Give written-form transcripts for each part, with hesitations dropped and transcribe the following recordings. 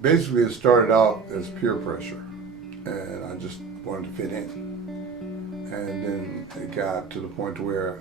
Basically, it started out as peer pressure, and I just wanted to fit in. And then it got to the point where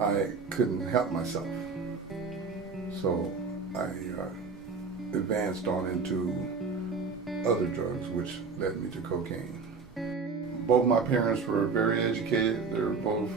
I couldn't help myself. So I advanced on into other drugs, which led me to cocaine. Both my parents were very educated. They were both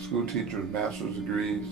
school teachers, master's degrees.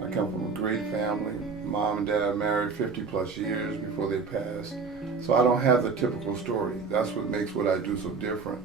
I come from a great family. Mom and dad married 50 plus years before they passed. So I don't have the typical story. That's what makes what I do so different,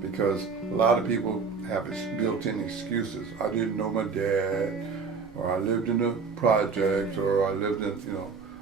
because a lot of people have built-in excuses. I didn't know my dad, or I lived in the projects, or I lived in,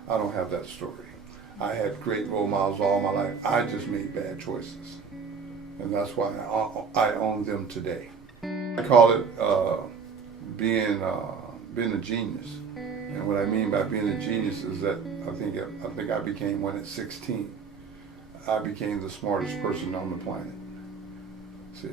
I don't have that story. I had great role models all my life. I just made bad choices. And that's why I own them today. I call it being a genius. And what I mean by being a genius is that I think I became one at 16. I became the smartest person on the planet. See,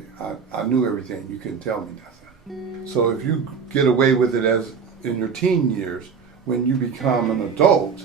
I knew everything. You couldn't tell me nothing. So if you get away with it as in your teen years, when you become an adult,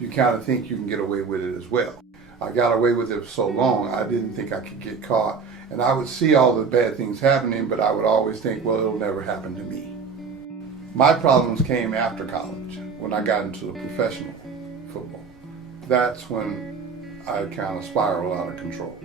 you kind of think you can get away with it as well. I got away with it for so long, I didn't think I could get caught. And I would see all the bad things happening, but I would always think, well, it'll never happen to me. My problems came after college, when I got into the professional football. That's when I kind of spiraled out of control.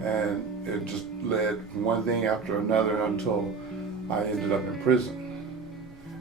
And it just led one thing after another until I ended up in prison.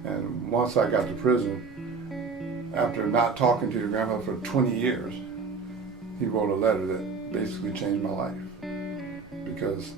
And once I got to prison, after not talking to your grandmother for 20 years, he wrote a letter that basically changed my life. Because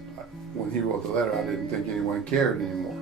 when he wrote the letter, I didn't think anyone cared anymore.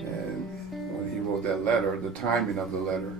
And when he wrote that letter, the timing of the letter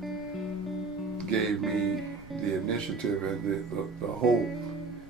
gave me the initiative and the hope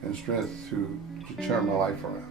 and strength to turn my life around.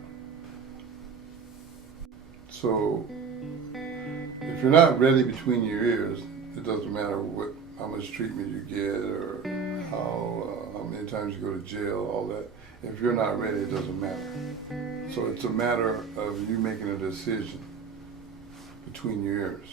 So if you're not ready between your ears, it doesn't matter how much treatment you get or how many times you go to jail, all that. If you're not ready, it doesn't matter. So it's a matter of you making a decision between your ears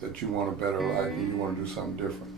that you want a better life and you want to do something different.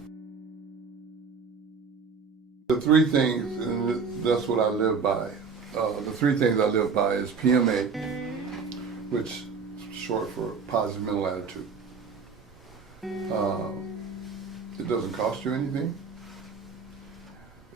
The three things, and that's what I live by. The three things I live by is PMA, which is short for positive mental attitude. It doesn't cost you anything.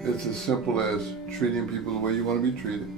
It's as simple as treating people the way you want to be treated.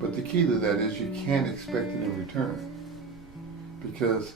But the key to that is you can't expect it in return, because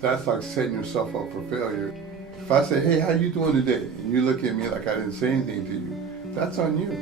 that's like setting yourself up for failure. If I say, hey, how you doing today? And you look at me like I didn't say anything to you, that's on you.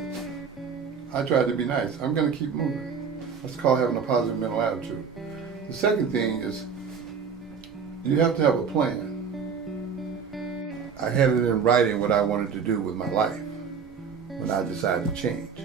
I tried to be nice. I'm going to keep moving. That's called having a positive mental attitude. The second thing is you have to have a plan. I had it in writing what I wanted to do with my life when I decided to change.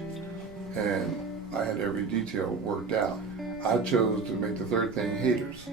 And I had every detail worked out. I chose to make the third thing haters.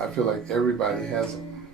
I feel like everybody has them.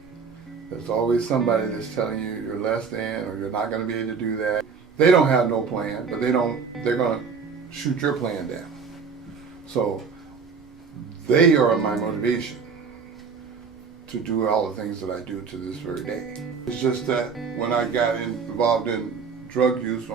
There's always somebody that's telling you you're less than, or you're not going to be able to do that. They don't have no plan, but they're going to shoot your plan down. So they are my motivation to do all the things that I do to this very day. It's just that when I got involved in drug use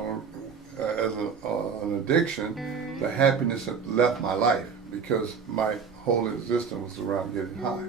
as an addiction, the happiness left my life because my whole existence was around getting high.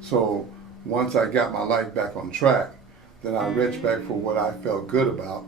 So once I got my life back on track, then I reached back for what I felt good about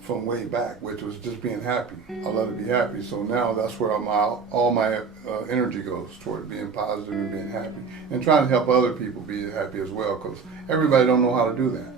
from way back, which was just being happy. I love to be happy, so now that's where all my energy goes, toward being positive and being happy, and trying to help other people be happy as well, because everybody don't know how to do that.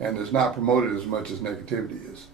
And it's not promoted as much as negativity is.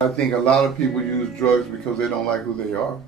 I think a lot of people use drugs because they don't like who they are.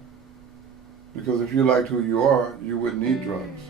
Because if you liked who you are, you wouldn't need drugs.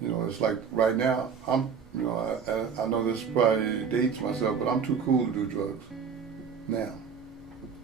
It's like right now, I know this probably dates myself, but I'm too cool to do drugs now.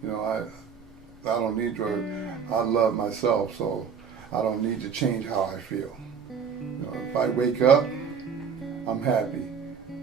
I don't need drugs. I love myself, so I don't need to change how I feel. If I wake up, I'm happy.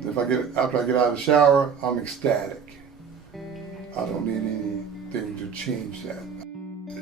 After I get out of the shower, I'm ecstatic. I don't need anything to change that.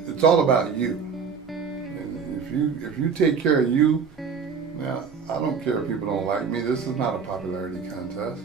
It's all about you. And if you take care of you, now I don't care if people don't like me. This is not a popularity contest.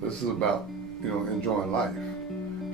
This is about enjoying life,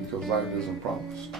because life isn't promised.